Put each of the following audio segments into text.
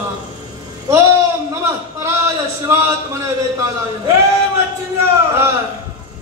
ओम नमः पराय शिवात्मने वेतालाय. हे मच्छिंद्र,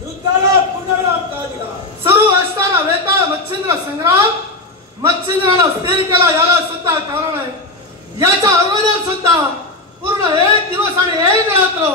युद्धाला पुनराम का दिला. सुरू असताना वेताळ मच्छिंद्र संग्राम मच्छिंद्रानं स्थिर केला. याला सुद्धा कारण आहे. याच्या अगोदर सुद्धा पूर्ण 1 दिवस आणि 1 रात्र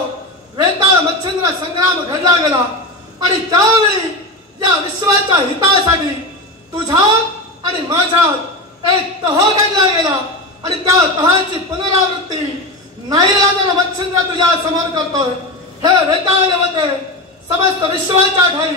वेताळ मच्छिंद्र संग्राम घडला गेला आणि त्यावेळी या विश्वाच्या हितासाठी तुझ्या आणि माझ्यात एक तह घडला गेला आणि त्या तहाची पुनरावृत्ती नाईलाजाने मच्छिंद्र तुझ्या समोर करतोय. हे वेताळ देवते, समस्त विश्वाच्या ठाई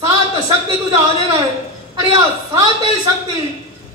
7 शक्ती तुझ्या अधीन आहेत आणि या 7 शक्ती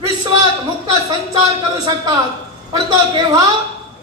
विश्वात मुक्त संचार करू शकतात. पण तो केव्हा?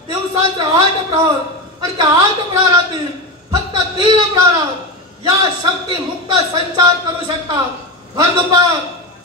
दिवसाचे 8 प्रहर आणि त्या 8 प्रहरातील फक्त 3 प्रहरात या शक्ती मुक्त संचार करू शकतात. भर दुपार,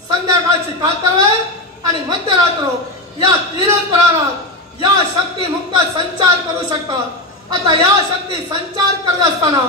संध्याकाळची कातरवेळ आणि मध्यरात्र या 3 प्रहरात या शक्ती मुक्त संचार करू शकतात. आता या शक्ती संचार करत असताना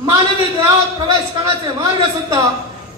मानवी देहात प्रवेश करण्याचे मार्ग सुद्धा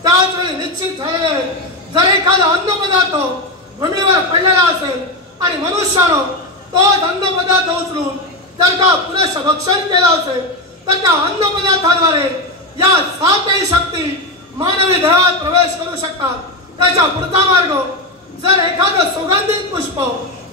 त्याच वेळी निश्चित झालेले आहेत. जर एखादा अन्न पदार्थ भूमीवर पडलेला असेल आणि मनुष्यानं तो अन्न पदार्थ उचलून जर का पुनश्च भक्षण केलं असेल तर त्या अन्न पदार्थाद्वारे या 7 शक्ती मानवी देहात प्रवेश करू शकतात. त्याच्या पुढचा मार्ग, जर एखादं सुगंधित पुष्प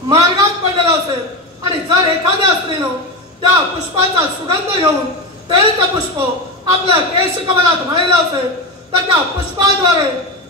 मार्गात पडलेलं असेल आणि जर एखाद्या स्त्रीनं त्या पुष्पाचा सुगंध घेऊन तेच पुष्प आपल्या केश कमलात मारलं असेल तर त्या पुष्पाद्वारे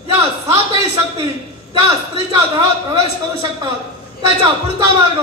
या 7 शक्ती त्या स्त्रीच्या देहात प्रवेश करू शकतात. त्याच्या पुढचा मार्ग,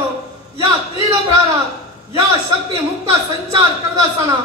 या 3 प्रहरात या शक्ती मुक्त संचार करत असताना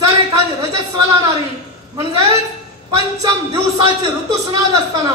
जर एखादी रजस्वला नारी म्हणजेच पंचम दिवसाची ऋतुस्नान असताना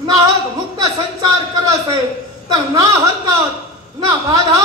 नाहक मुक्त संचार करत असेल तर ना हरकत ना बाधा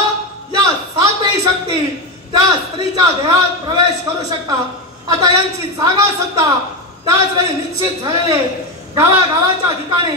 या 7 शक्ती त्या स्त्रीच्या देहात प्रवेश करू शकतात. आता यांची जागा सुद्धा त्याच वेळी निश्चित झालेली. गावागावाच्या ठिकाणी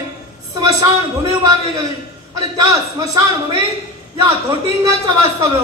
स्मशान भूमी उभारली गेली आणि त्या स्मशान भूमीत या धोटिंगाचं वास्तव्य,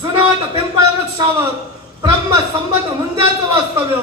जुनाट पिंपळ वृक्षावर ब्रह्मसंबत मुंद्याचं वास्तव्य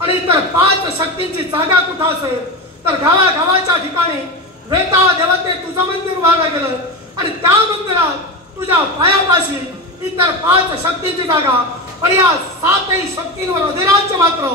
आणि इतर 5 शक्तींची जागा कुठं असेल तर गावागावाच्या ठिकाणी वेताळ देवते तुझं मंदिर उभारलं गेलं आणि त्या मंदिरात तुझ्या पायापाशी इतर 5 शक्तींची जागा. पण या 7 शक्तींवर अधिराज्य मात्र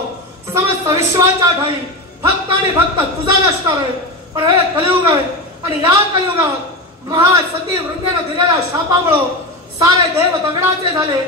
समस्त विश्वाच्या ठाई फक्त आणि फक्त तुझा नसणार आहे. पण हे कलियुग आहे आणि या कलियुगात महासती वृंदेनं दिलेल्या शापामुळं सारे देव दगडाचे झाले.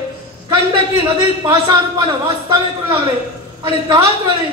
गंडकी नदीत पाषाण रूपानं वास्तव्य करू लागले आणि त्याच वेळी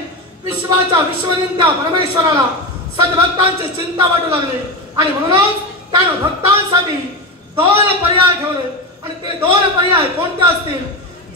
विश्वाच्या विश्वनित्या परमेश्वराला सद्भक्तांची चिंता वाटू लागली आणि म्हणूनच त्यानं भक्तांसाठी 2 पर्याय ठेवले. आणि ते 2 पर्याय कोणते असतील?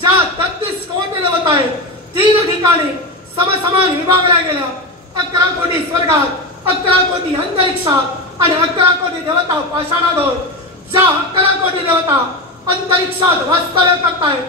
ज्या 33 कोटी देवता आहेत 3 ठिकाणी समसमान विभागल्या गेल्या. 11 कोटी स्वर्गात, 11 कोटी अंतरिक्षात आणि 11 कोटी देवता पाषाणावर. ज्या 11 कोटी देवता अंतरिक्षात वास्तव्य करतायत,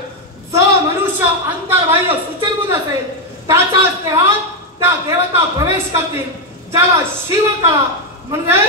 जो मनुष्य अंतर्बाह्य सुचिरभूत असेल त्याच्याच देहात त्या देवता प्रवेश करतील. ज्याला शिवकळा म्हणजे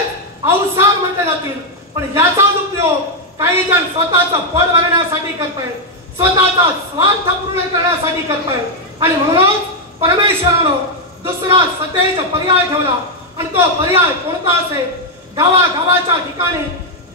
अवसार म्हटले जातील. पण याचाच उपयोग काही जण स्वतःचं पोट भरण्यासाठी करतायत, स्वतःचा स्वार्थ पूर्ण करण्यासाठी करतायत आणि म्हणूनच परमेश्वरानं दुसरा सतेज पर्याय ठेवला. आणि तो पर्याय कोणता असेल? गावागावाच्या ठिकाणी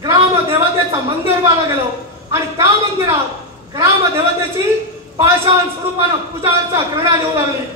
ग्रामदेवतेचं मंदिर बांधलं गेलं आणि त्या मंदिरात ग्रामदेवतेची पाषाण स्वरूपानं पूजा अर्चा करण्यात येऊ लागली.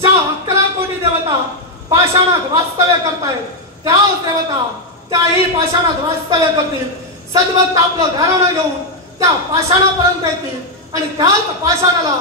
ज्या 11 कोटी देवता पाषाणात वास्तव्य करतायत त्याच देवता त्याही पाषाणात वास्तव्य करतील. सद्भक्त आपलं घराणं घेऊन त्या पाषाणापर्यंत येतील आणि त्याच पाषाणाला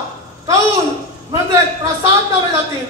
कौल म्हणजे प्रसाद लावले जातील.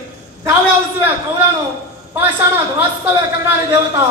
डाव्या उजव्या कौलानं पाषाणात वास्तव्य करणारे देवता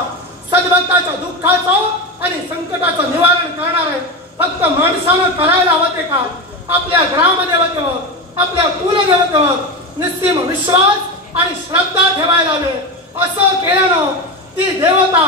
सद्भक्ताच्या दुःखाचं आणि संकटाचं निवारण करणार आहे. फक्त माणसानं करायला हवं ते का? आपल्या ग्रामदेवतेवर, आपल्या कुलदेवतेवर निस्सीम विश्वास आणि श्रद्धा ठेवायला हवे. असं केल्यानं ती देवता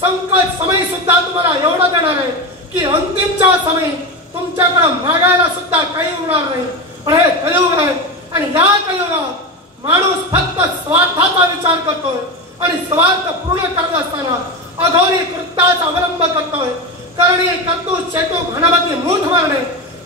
संकट समय सुद्धा तुम्हाला एवढं देणार आहे की अंतिमच्या समय तुमच्याकडे मागायला सुद्धा काही उरणार नाही. पण हे कलियुग आहे आणि या कलियुगात माणूस फक्त स्वार्थाचा विचार करतोय आणि स्वार्थ पूर्ण करत असताना अघोरी कृत्याचा अवलंब करतोय. करणी कर्तू चेतू घनमती मूठ मारणे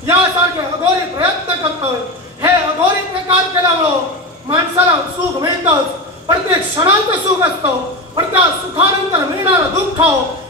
यासारखे अघोरी प्रयत्न करतोय. हे अघोरी प्रकार केल्यामुळं माणसाला सुख मिळतंच, पण ते क्षणाचं सुख असतं. पण त्या सुखानंतर मिळणारं दुःख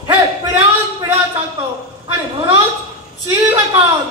हे पिढ्यान पिढ्या चालतं आणि म्हणूनच चिरकाल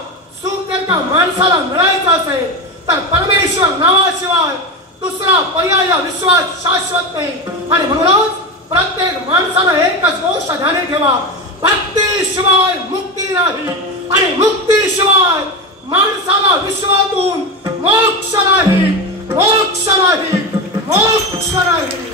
सुख जर का माणसाला मिळायचं असेल तर परमेश्वर नावाशिवाय दुसरा पर्याय या विश्वात शाश्वत नाही. आणि म्हणूनच प्रत्येक माणसानं एकच गोष्ट ध्यानी ठेवा, भक्तीशिवाय मुक्ती नाही आणि मुक्तीशिवाय माणसाला विश्वातून मोक्ष नाही, मोक्ष नाही, मोक्ष नाही.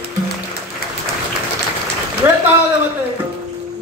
वेताळते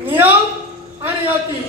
नियम आणि अटी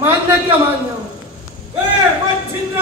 मान्य की अमान्य. मच्छिंद्र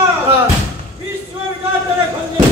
विश्वविघातक खंडे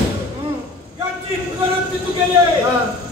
याची पुनरुक्ती तू केली,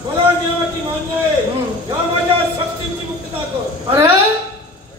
मला नियमाची मान्य आहे. या माझ्या शक्तीची मुक्तता कर. अरे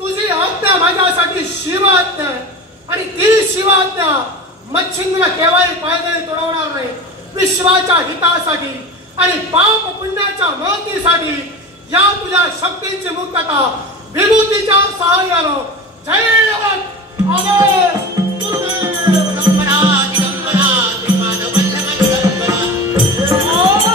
तुझी आज्ञा माझ्यासाठी शिव आज्ञा आहे आणि ती शिव आज्ञा मच्छिंद्र केव्हाही पायदळी तोडवणार नाही. विश्वाच्या हितासाठी आणि पाप पुण्याच्या मदतीसाठी या तुझ्या शक्तीची मुक्तता विभूतीच्या सहाय्यानं. जय अमर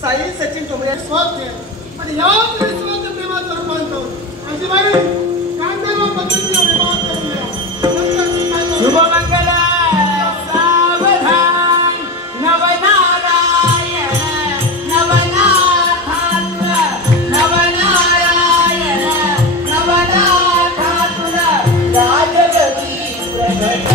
साई सचिन ठोंबरे स्वार्थ आणि या प्रेमाचं रूपांतर अशी बाई कांद्याला पद्धतीने व्यवहार